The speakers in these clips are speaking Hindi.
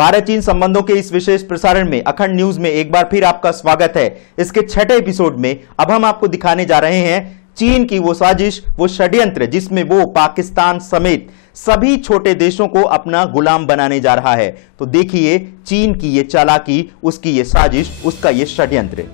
भारत चीन संबंधों के इस विशेष प्रसारण में अखंड न्यूज में एक बार फिर आपका स्वागत है। इसके छठे एपिसोड में अब हम आपको दिखाने जा रहे हैं चीन की वो साजिश, वो षड्यंत्र जिसमें वो पाकिस्तान समेत सभी छोटे देशों को अपना गुलाम बनाने जा रहा है। तो देखिए चीन की ये चालाकी, उसकी ये साजिश, उसका ये षड्यंत्र।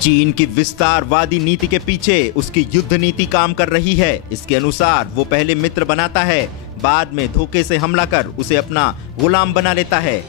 चीन की विस्तारवादी नीति के पीछे उसकी युद्ध नीति काम कर रही है। इसके अनुसार वो पहले मित्र बनाता है, बाद में धोखे से हमला कर उसे अपना गुलाम बना लेता है।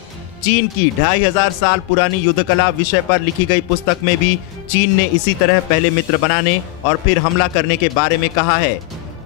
चीन की 2500 साल पुरानी युद्ध कला विषय पर लिखी गई पुस्तक में भी चीन ने इसी तरह पहले मित्र बनाने और फिर हमला करने के बारे में कहा है।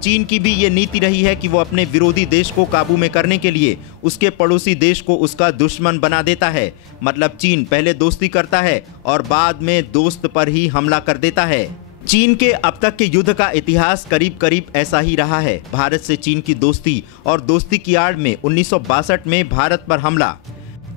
चीन की भी ये नीति रही है कि वो अपने विरोधी देश को काबू में करने के लिए उसके पड़ोसी देश को उसका दुश्मन बना देता है। मतलब चीन पहले दोस्ती करता है और बाद में दोस्त पर ही हमला कर देता है। चीन के अब तक के युद्ध का इतिहास करीब करीब ऐसा ही रहा है। भारत से चीन की दोस्ती और दोस्ती की आड़ में 1962 में भारत पर हमला।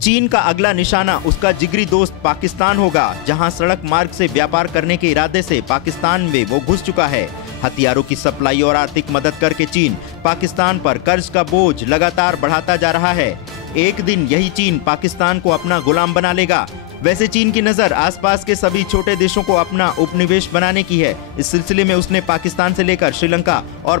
चीन का अगला निशाना उसका जिगरी दोस्त पाकिस्तान होगा, जहां सड़क मार्ग से व्यापार करने के इरादे से पाकिस्तान में वो घुस चुका है। हथियारों की सप्लाई और आर्थिक मदद करके चीन पाकिस्तान पर कर्ज का बोझ लगातार बढ़ाता जा रहा है। एक दिन यही चीन पाकिस्तान को अपना गुलाम बना लेगा। वैसे चीन की नजर आसपास के सभी छोटे देशों को अपना उपनिवेश बनाने की है। इस सिलसिले में उसने पाकिस्तान से लेकर श्रीलंका और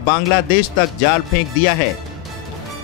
बांग्लादेश तक जाल फेंक दिया है।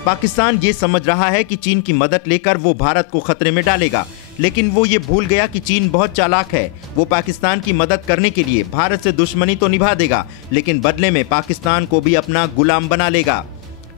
पाकिस्तान ये समझ रहा है कि चीन की मदद लेकर वो भारत को खतरे में डालेगा, लेकिन वो ये भूल गया कि चीन बहुत चालाक है। वो पाकिस्तान की मदद करने के लिए भारत से दुश्मनी तो निभा देगा, लेकिन बदले में पाकिस्तान को भी अपना गुलाम बना लेगा।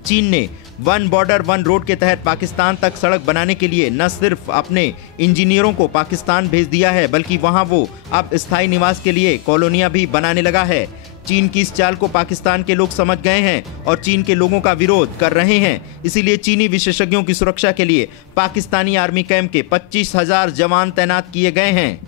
चीन ने वन बॉर्डर वन रोड के तहत पाकिस्तान तक सड़क बनाने के लिए न सिर्फ अपने इंजीनियरों को पाकिस्तान भेज दिया है, बल्कि वहां वो अब स्थायी निवास के लिए कॉलोनियां भी बनाने लगा है। चीन की इस चाल को पाकिस्तान के लोग समझ गए हैं और चीन के लोगों का विरोध कर रहे हैं। इसीलिए चीनी विशेषज्ञों की सुरक्षा के लिए पाकिस्तानी आर्मी कैंप के 25,000 जवान तैनात किए गए हैं।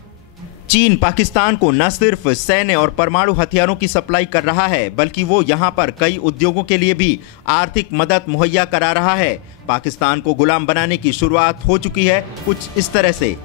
चीन पाकिस्तान को न सिर्फ सैन्य और परमाणु हथियारों की सप्लाई कर रहा है, बल्कि वो यहाँ पर कई उद्योगों के लिए भी आर्थिक मदद मुहैया करा रहा है। पाकिस्तान को गुलाम बनाने की शुरुआत हो चुकी है कुछ इस तरह से।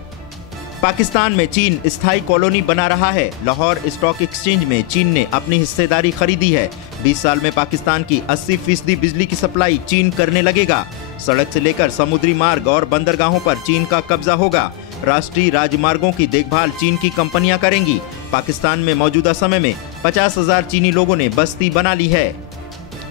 पाकिस्तान में चीन स्थायी कॉलोनी बना रहा है। लाहौर स्टॉक एक्सचेंज में चीन ने अपनी हिस्सेदारी खरीदी है। 20 साल में पाकिस्तान की 80% बिजली की सप्लाई चीन करने लगेगा। सड़क से लेकर समुद्री मार्ग और बंदरगाहों पर चीन का कब्जा होगा। राष्ट्रीय राजमार्गों की देखभाल चीन की कंपनियां करेंगी। पाकिस्तान में मौजूदा समय में 50,000 चीनी लोगों ने बस्ती बना ली है।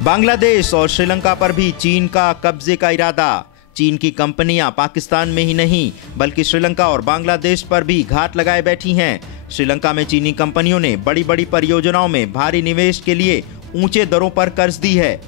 बांग्लादेश और श्रीलंका पर भी चीन का कब्जे का इरादा। चीन की कंपनियां पाकिस्तान में ही नहीं बल्कि श्रीलंका और बांग्लादेश पर भी घात लगाए बैठी हैं। श्रीलंका में चीनी कंपनियों ने बड़ी बड़ी परियोजनाओं में भारी निवेश के लिए ऊंचे दरों पर कर्ज दी है।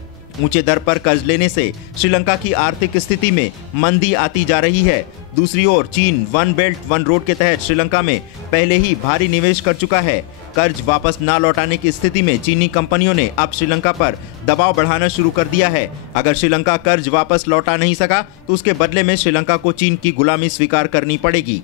ऊंचे दर पर कर्ज लेने से श्रीलंका की आर्थिक स्थिति में मंदी आती जा रही है। दूसरी ओर चीन वन बेल्ट वन रोड के तहत श्रीलंका में पहले ही भारी निवेश कर चुका है। कर्ज वापस ना लौटाने की स्थिति में चीनी कंपनियों ने अब श्रीलंका पर दबाव बढ़ाना शुरू कर दिया है। अगर श्रीलंका कर्ज वापस लौटा नहीं सका तो उसके बदले में श्रीलंका को चीन की गुलामी स्वीकार करनी पड़ेगी।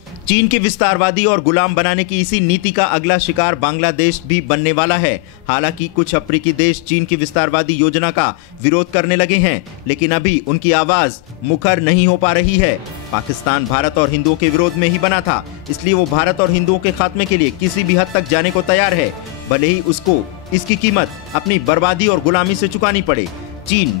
चीन की विस्तारवादी और गुलाम बनाने की इसी नीति का अगला शिकार बांग्लादेश भी बनने वाला है। हालांकि कुछ अफ्रीकी देश चीन की विस्तारवादी योजना का विरोध करने लगे हैं, लेकिन अभी उनकी आवाज मुखर नहीं हो पा रही है। पाकिस्तान भारत और हिंदुओं के विरोध में ही बना था, इसलिए वो भारत और हिंदुओं के खात्मे के लिए किसी भी हद तक जाने को तैयार है, भले ही उसको इसकी कीमत अपनी बर्बादी और गुलामी से चुकानी पड़े। चीन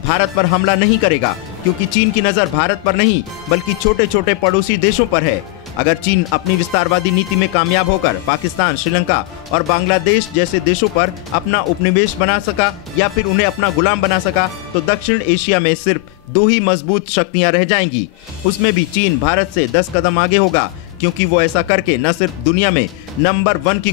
भारत पर हमला नहीं करेगा, क्योंकि चीन की नजर भारत पर नहीं बल्कि छोटे छोटे पड़ोसी देशों पर है। अगर चीन अपनी विस्तारवादी नीति में कामयाब होकर पाकिस्तान, श्रीलंका और बांग्लादेश जैसे देशों पर अपना उपनिवेश बना सका या फिर उन्हें अपना गुलाम बना सका, तो दक्षिण एशिया में सिर्फ 2 ही मजबूत शक्तियां रह जाएंगी। उसमें भी चीन भारत से 10 कदम आगे होगा, क्योंकि वो ऐसा करके न सिर्फ दुनिया में नंबर 1 की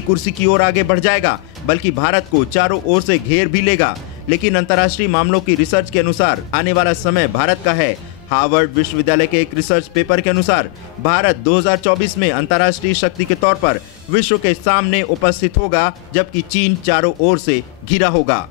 कुर्सी की ओर आगे बढ़ जाएगा, बल्कि भारत को चारों ओर से घेर भी लेगा। लेकिन अंतर्राष्ट्रीय मामलों की रिसर्च के अनुसार आने वाला समय भारत का है। हार्वर्ड विश्वविद्यालय के एक रिसर्च पेपर के अनुसार भारत 2024 में अंतर्राष्ट्रीय शक्ति के तौर पर विश्व के सामने उपस्थित होगा, जबकि चीन चारों ओर से घिरा होगा।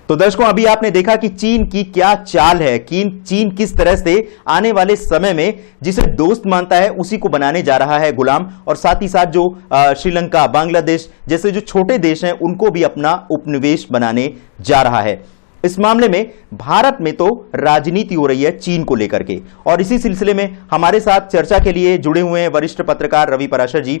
तो दर्शकों, अभी आपने देखा कि चीन की क्या चाल है, चीन किस तरह से आने वाले समय में जिसे दोस्त मानता है उसी को बनाने जा रहा है गुलाम, और साथ ही साथ जो श्रीलंका, बांग्लादेश जैसे जो छोटे देश हैं उनको भी अपना उपनिवेश बनाने जा रहा है। इस मामले में भारत में तो राजनीति हो रही है चीन को लेकर के, और इसी सिलसिले में हमारे साथ चर्चा के लिए जुड़े हुए हैं वरिष्ठ पत्रकार रवि पराशर जी।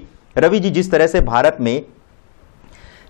रवि जी, जिस तरह से भारत में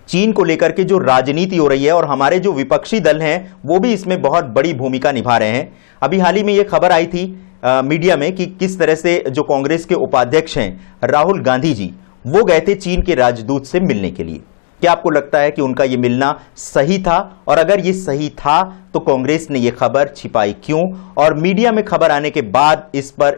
चीन को लेकर के जो राजनीति हो रही है और हमारे जो विपक्षी दल हैं वो भी इसमें बहुत बड़ी भूमिका निभा रहे हैं। अभी हाल ही में ये खबर आई थी मीडिया में कि किस तरह से जो कांग्रेस के उपाध्यक्ष हैं राहुल गांधी जी, वो गए थे चीन के राजदूत से मिलने के लिए। क्या आपको लगता है कि उनका ये मिलना सही था? और अगर ये सही था तो कांग्रेस ने ये खबर छिपाई क्यों, और मीडिया में खबर आने के बाद इस पर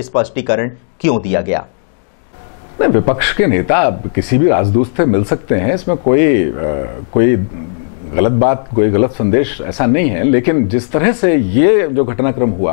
स्पष्टीकरण क्यों दिया गया? नहीं, विपक्ष के नेता किसी भी राजदूत से मिल सकते हैं, इसमें कोई गलत बात, कोई गलत संदेश ऐसा नहीं है। लेकिन जिस तरह से ये जो घटनाक्रम हुआ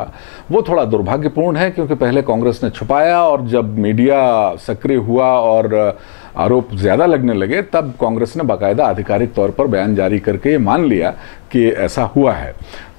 वो थोड़ा दुर्भाग्यपूर्ण है, क्योंकि पहले कांग्रेस ने छुपाया और जब मीडिया सक्रिय हुआ और आरोप ज्यादा लगने लगे तब कांग्रेस ने बाकायदा आधिकारिक तौर पर बयान जारी करके ये मान लिया कि ऐसा हुआ है।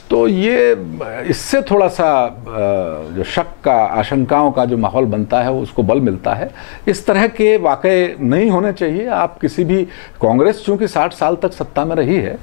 तो ये इससे थोड़ा सा जो शक का, आशंकाओं का जो माहौल बनता है उसको बल मिलता है। इस तरह के वाकये नहीं होने चाहिए। आप किसी भी, कांग्रेस चूंकि 60 साल तक सत्ता में रही है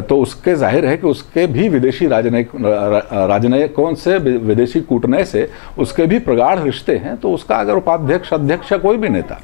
तो उसके जाहिर है कि उसके भी विदेशी राजनयिकों से, विदेशी कूटनय से उसके भी प्रगाढ़ रिश्ते हैं। तो उसका अगर उपाध्यक्ष, अध्यक्ष या कोई भी नेता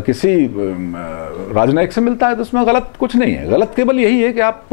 किसी राजनयिक से मिलता है तो उसमें गलत कुछ नहीं है। गलत केवल यही है कि आप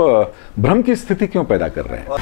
भ्रम की स्थिति क्यों पैदा कर रहे हैं।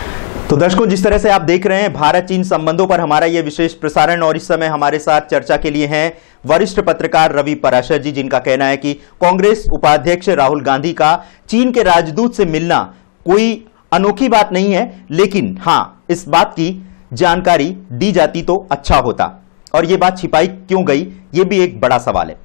तो दर्शकों, जिस तरह से आप देख रहे हैं भारत चीन संबंधों पर हमारा यह विशेष प्रसारण, और इस समय हमारे साथ चर्चा के लिए हैं वरिष्ठ पत्रकार रवि पराशर जी, जिनका कहना है कि कांग्रेस उपाध्यक्ष राहुल गांधी का चीन के राजदूत से मिलना कोई अनोखी बात नहीं है, लेकिन हां, इस बात की जानकारी दी जाती तो अच्छा होता, और यह बात छिपाई क्यों गई, यह भी एक बड़ा सवाल है।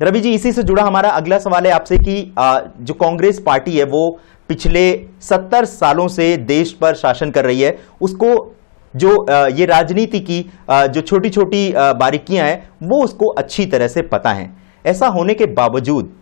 रवि जी, इसी से जुड़ा हमारा अगला सवाल है आपसे कि जो कांग्रेस पार्टी है वो पिछले 70 सालों से देश पर शासन कर रही है, उसको जो ये राजनीति की जो छोटी छोटी बारीकियां हैं वो उसको अच्छी तरह से पता है। ऐसा होने के बावजूद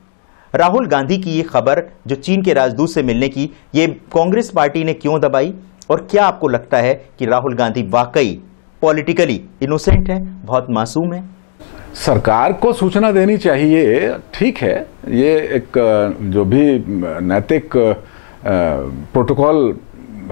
राहुल गांधी की ये खबर जो चीन के राजदूत से मिलने की, ये कांग्रेस पार्टी ने क्यों दबाई? और क्या आपको लगता है कि राहुल गांधी वाकई पॉलिटिकली इनोसेंट है, बहुत मासूम है? सरकार को सूचना देनी चाहिए, ठीक है, ये एक जो भी नैतिक प्रोटोकॉल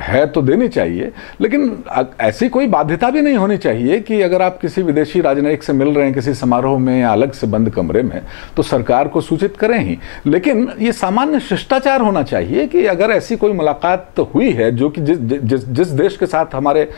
है तो देनी चाहिए, लेकिन ऐसी कोई बाध्यता भी नहीं होनी चाहिए कि अगर आप किसी विदेशी राजनयिक से मिल रहे हैं किसी समारोह में या अलग से बंद कमरे में तो सरकार को सूचित करें ही। लेकिन ये सामान्य शिष्टाचार होना चाहिए कि अगर ऐसी कोई मुलाकात तो हुई है जो कि जिस देश के साथ हमारे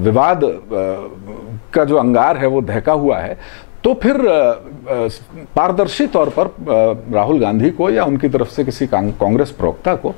विवाद का जो अंगार है वो दहका हुआ है, तो फिर पारदर्शी तौर पर राहुल गांधी को या उनकी तरफ से किसी कांग्रेस प्रवक्ता को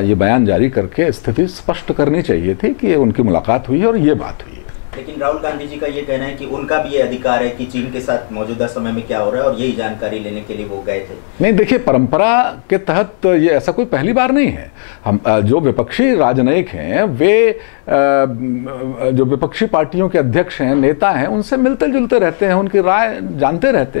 ये बयान जारी करके स्थिति स्पष्ट करनी चाहिए थी कि उनकी मुलाकात हुई है और ये बात हुई है। लेकिन राहुल गांधी जी का ये कहना है कि उनका भी ये अधिकार है कि चीन के साथ मौजूदा समय में क्या हो रहा है, और यही जानकारी लेने के लिए वो गए थे। नहीं, देखिए, परंपरा के तहत ये ऐसा कोई पहली बार नहीं है। हम जो विपक्षी राजनयिक हैं वे जो विपक्षी पार्टियों के अध्यक्ष हैं, नेता हैं, उनसे मिलते जुलते रहते हैं, उनकी राय जानते रहते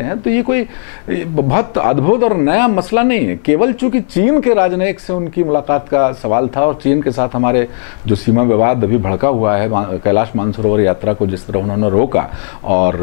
हैं। तो ये कोई बहुत अद्भुत और नया मसला नहीं है। केवल चूंकि चीन के राजनयिक से उनकी मुलाकात का सवाल था और चीन के साथ हमारे जो सीमा विवाद अभी भड़का हुआ है, कैलाश मानसरोवर यात्रा को जिस तरह उन्होंने रोका और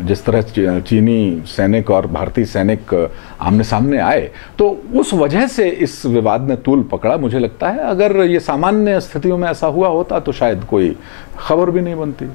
जिस तरह चीनी सैनिक और भारतीय सैनिक आमने सामने आए, तो उस वजह से इस विवाद ने तूल पकड़ा। मुझे लगता है अगर ये सामान्य स्थितियों में ऐसा हुआ होता तो शायद कोई खबर भी नहीं बनती।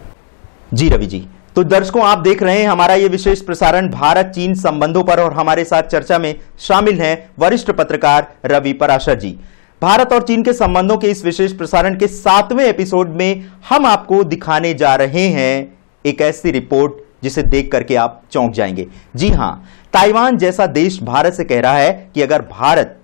जी रवि जी, तो दर्शकों, आप देख रहे हैं हमारा ये विशेष प्रसारण भारत चीन संबंधों पर, और हमारे साथ चर्चा में शामिल हैं वरिष्ठ पत्रकार रवि पराशर जी। भारत और चीन के संबंधों के इस विशेष प्रसारण के 7वें एपिसोड में हम आपको दिखाने जा रहे हैं एक ऐसी रिपोर्ट जिसे देख करके आप चौंक जाएंगे। जी हां, ताइवान जैसा देश भारत से कह रहा है कि अगर भारत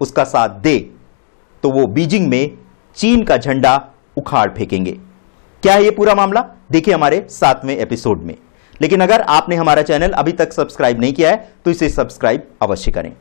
उसका साथ दे तो वो बीजिंग में चीन का झंडा उखाड़ फेंकेंगे। क्या है ये पूरा मामला? देखिए हमारे 7वें एपिसोड में। लेकिन अगर आपने हमारा चैनल अभी तक सब्सक्राइब नहीं किया है तो इसे सब्सक्राइब अवश्य करें।